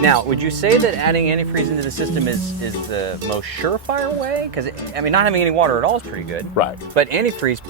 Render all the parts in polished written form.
Now, would you say that adding antifreeze into the system is the most surefire way? Because, I mean, not having any water at all is pretty good. Right. But antifreeze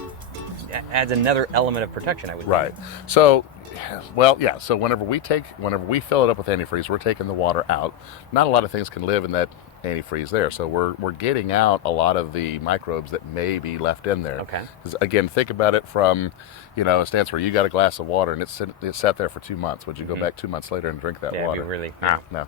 adds another element of protection, I would think. Right. So, well, yeah. So whenever we fill it up with antifreeze, we're taking the water out. Not a lot of things can live in that antifreeze there. So we're getting out a lot of the microbes that may be left in there. Okay. Because again, think about it from, a stance where you got a glass of water and it sat there for 2 months. Would you go back 2 months later and drink that water? Yeah, really. No.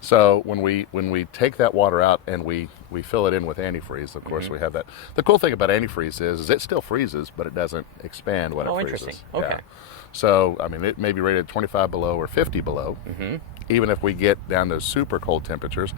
So when we take that water out and we fill it in with antifreeze, of course we have that. The cool thing about antifreeze is it still freezes, but it doesn't expand when it freezes. Interesting. Okay. Yeah. So, I mean, it may be rated 25 below or 50 below. Even if we get down to super cold temperatures,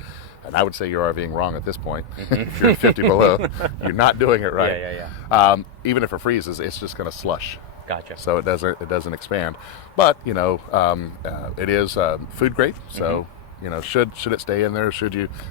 and I would say you're RVing wrong at this point. If you're 50 below, you're not doing it right. Yeah. Even if it freezes, it's just going to slush. Gotcha. So it doesn't expand. But it is food grade. So should it stay in there?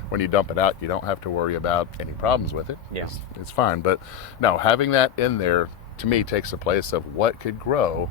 When you dump it out, you don't have to worry about any problems with it. Yeah. It's fine. But no, having that in there to me takes the place of what could grow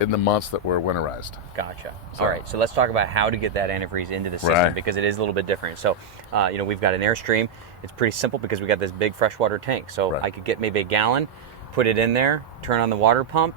in the months that were winterized. Gotcha. All right, so let's talk about how to get that antifreeze into the system, because it is a little bit different. So, we've got an Airstream. It's pretty simple because we got this big freshwater tank. So I could get maybe a gallon, put it in there, turn on the water pump,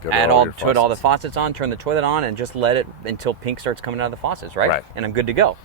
put all the faucets on, turn the toilet on, and just let it until pink starts coming out of the faucets, right? And I'm good to go.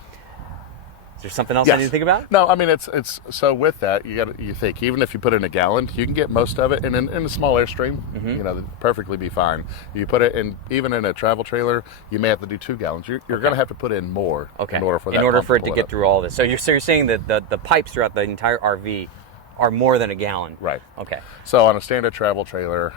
Is there something else I need to think about? No, I mean, it's so with that, you think, even if you put in a gallon, you can get most of it in a small Airstream, perfectly be fine. You put it in, even in a travel trailer, you may have to do 2 gallons. You're going to have to put in more in order for it to get through all this. So you're saying that the pipes throughout the entire RV are more than a gallon. Right. Okay. So on a standard travel trailer,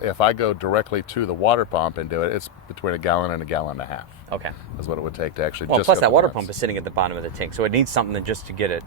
if I go directly to the water pump and do it, it's between a gallon and a gallon and a half. Okay. Is what it would take to actually. Well, plus that water pump is sitting at the bottom of the tank, so it needs something just to get it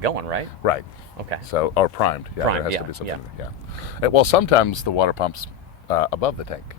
going, right? Right. Okay. So, or primed. Yeah, primed, there has to be something. Yeah. Well, sometimes the water pump's above the tank,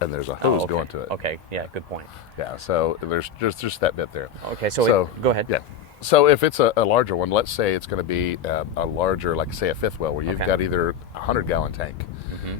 and there's a hose going to it. Okay. Yeah. Good point. Yeah. So there's just that bit there. Okay. So go ahead. Yeah. So if it's a larger one, let's say it's going to be a larger, like say a fifth well, where you've got either a 100-gallon tank,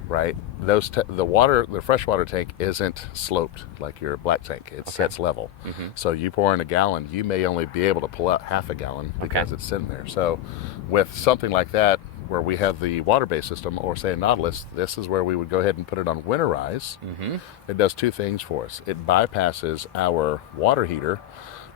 right? The freshwater tank isn't sloped like your black tank. It sets level. So you pour in a gallon, you may only be able to pull out half a gallon because it's sitting there. So with something like that, where we have the water-based system, or say a Nautilus, this is where we would go ahead and put it on winterize. It does 2 things for us. It bypasses our water heater.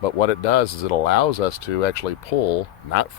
But what it does is it allows us to actually pull, not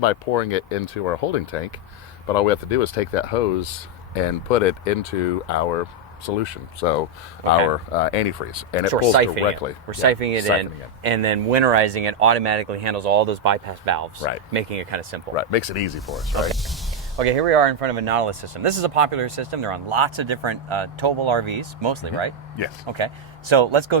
by pouring it into our holding tank, but all we have to do is take that hose and put it into our solution, so our antifreeze, and it pulls directly. We're siphoning it in, and then winterizing it automatically handles all those bypass valves, making it kind of simple. Right, makes it easy for us, right? Okay, here we are in front of a Nautilus system. This is a popular system. They're on lots of different Towable RVs, mostly, right? Yes. Okay, so let's go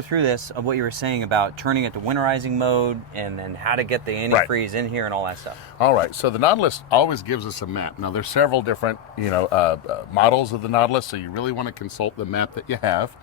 through this of what you were saying about turning it to winterizing mode, and then how to get the antifreeze in here and all that stuff. All right, so the Nautilus always gives us a map. Now, there's several different, models of the Nautilus, so you really want to consult the map that you have.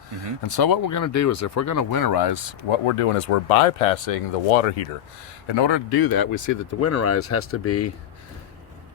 And so what we're going to do is, if we're going to winterize, what we're doing is we're bypassing the water heater. In order to do that, we see that the winterize has to be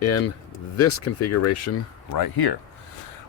in this configuration right here.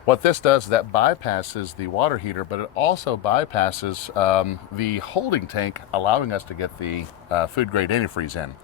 What this does is that bypasses the water heater, but it also bypasses the holding tank, allowing us to get the food grade antifreeze in.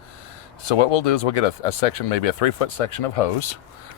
So what we'll do is we'll get a section, maybe a 3-foot section of hose.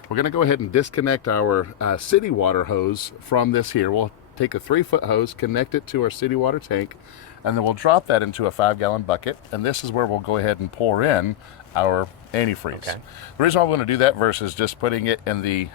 We're going to go ahead and disconnect our city water hose from this here. We'll take a 3-foot hose, connect it to our city water tank, and then we'll drop that into a 5-gallon bucket. And this is where we'll go ahead and pour in our antifreeze. The reason why I want to do that versus just putting it in the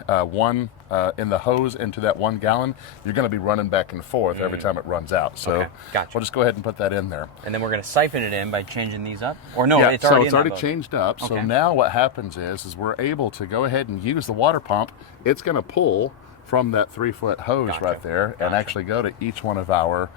in the hose into that 1 gallon, you're going to be running back and forth every time it runs out. So we'll just go ahead and put that in there. And then we're going to siphon it in by changing these up? Or no, it's already changed up. So now what happens is we're able to go ahead and use the water pump. It's going to pull from that 3-foot hose right there and actually go to each one of our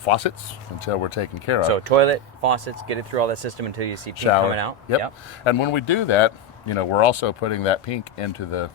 faucets until we're taken care of. So toilet, faucets, get it through all that system until you see pink coming out. Yep. And when we do that, we're also putting that pink into the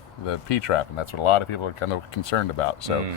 P-trap, and that's what a lot of people are kind of concerned about. So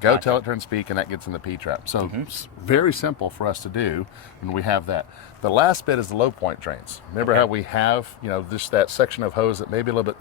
go tell it turn speak, and that gets in the P-trap. So it's very simple for us to do, and we have that. The last bit is the low point drains. Remember how we have, that section of hose that may be a little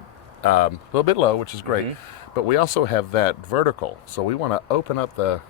bit low, which is great. but we also have that vertical. So we want to open up the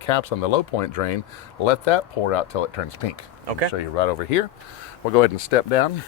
caps on the low point drain, let that pour out till it turns pink. Okay. I'll show you right over here. We'll go ahead and step down.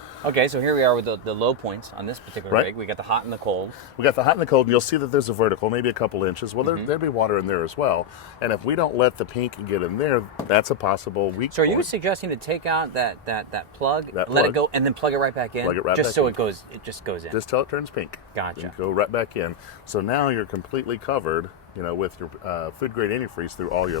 Okay, so here we are with the low points on this particular rig. We got the hot and the cold. We got the hot and the cold, and you'll see that there's a vertical, maybe a couple inches. Well, there'd be water in there as well. And if we don't let the pink get in there, that's a possible weak So are you point. suggesting to take out that plug, let plug. it go, and then plug it right back in? Plug it right just back so in. it just goes in. Just till it turns pink. Gotcha. And go right back in. So now you're completely covered, with your food grade antifreeze through all your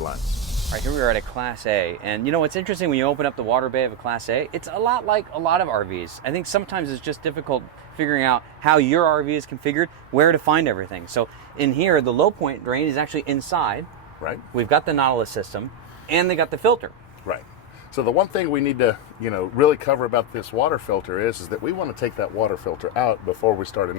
lines. All right, here we are at a Class A, and what's interesting when you open up the water bay of a Class A, it's a lot like a lot of RVs. I think sometimes it's just difficult figuring out how your RV is configured, where to find everything. So in here, the low point drain is actually inside. Right. We've got the Nautilus system, and they got the filter. Right. So the one thing we need to, really cover about this water filter is that we want to take that water filter out before we start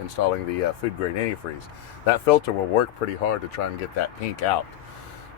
installing the food grade antifreeze. That filter will work pretty hard to try and get that pink out.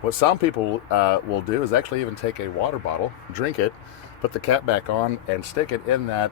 What some people will do is actually even take a water bottle, drink it, put the cap back on, and stick it in that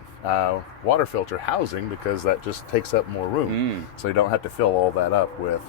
water filter housing, because that just takes up more room. So you don't have to fill all that up with,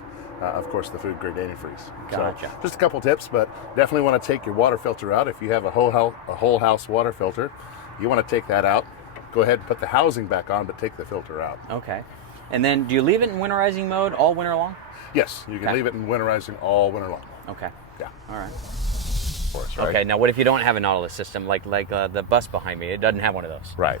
of course, the food grade antifreeze. Gotcha. So just a couple tips, but definitely want to take your water filter out. If you have a whole house water filter, you want to take that out. Go ahead and put the housing back on, but take the filter out. Okay. And then do you leave it in winterizing mode all winter long? Yes, you can leave it in winterizing all winter long. Okay. Yeah. All right. Of course, right? Okay, now what if you don't have a Nautilus system, like the bus behind me? It doesn't have one of those. Right.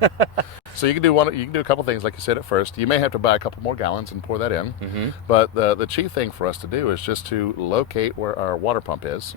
So you can do a couple things, like you said at first. You may have to buy a couple more gallons and pour that in. But the chief thing for us to do is just to locate where our water pump is.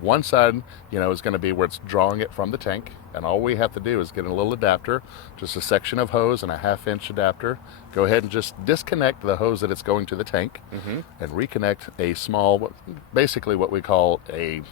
One side, is going to be where it's drawing it from the tank, and all we have to do is get a little adapter, just a section of hose and a 1/2-inch adapter. Go ahead and just disconnect the hose that it's going to the tank, and reconnect a small, basically what we call a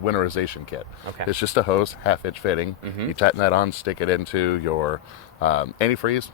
winterization kit. Okay. It's just a hose, 1/2-inch fitting. You tighten that on, stick it into your antifreeze,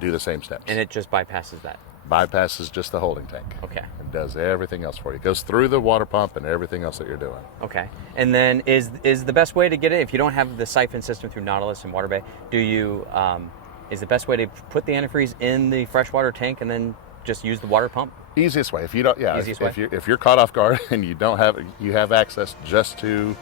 do the same steps. And it just bypasses that. Bypasses just the holding tank. Okay. It does everything else for you. It goes through the water pump and everything else that you're doing. Okay. And then is the best way to get it, if you don't have the siphon system through Nautilus and Water Bay, is the best way to put the antifreeze in the freshwater tank and then just use the water pump? Easiest way. If you don't, Easiest way? if you're caught off guard and you have access just to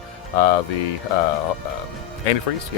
the antifreeze,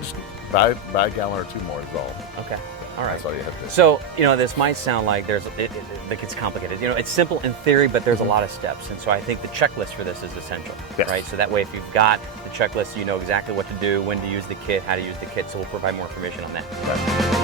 just buy a gallon or two more is all. Okay. All right. That's all you have to do. So, this might sound like it's complicated. It's simple in theory, but there's a lot of steps. And so I think the checklist for this is essential, Yes. right? So that way, if you've got the checklist, you know exactly what to do, when to use the kit, how to use the kit. So we'll provide more information on that. Right.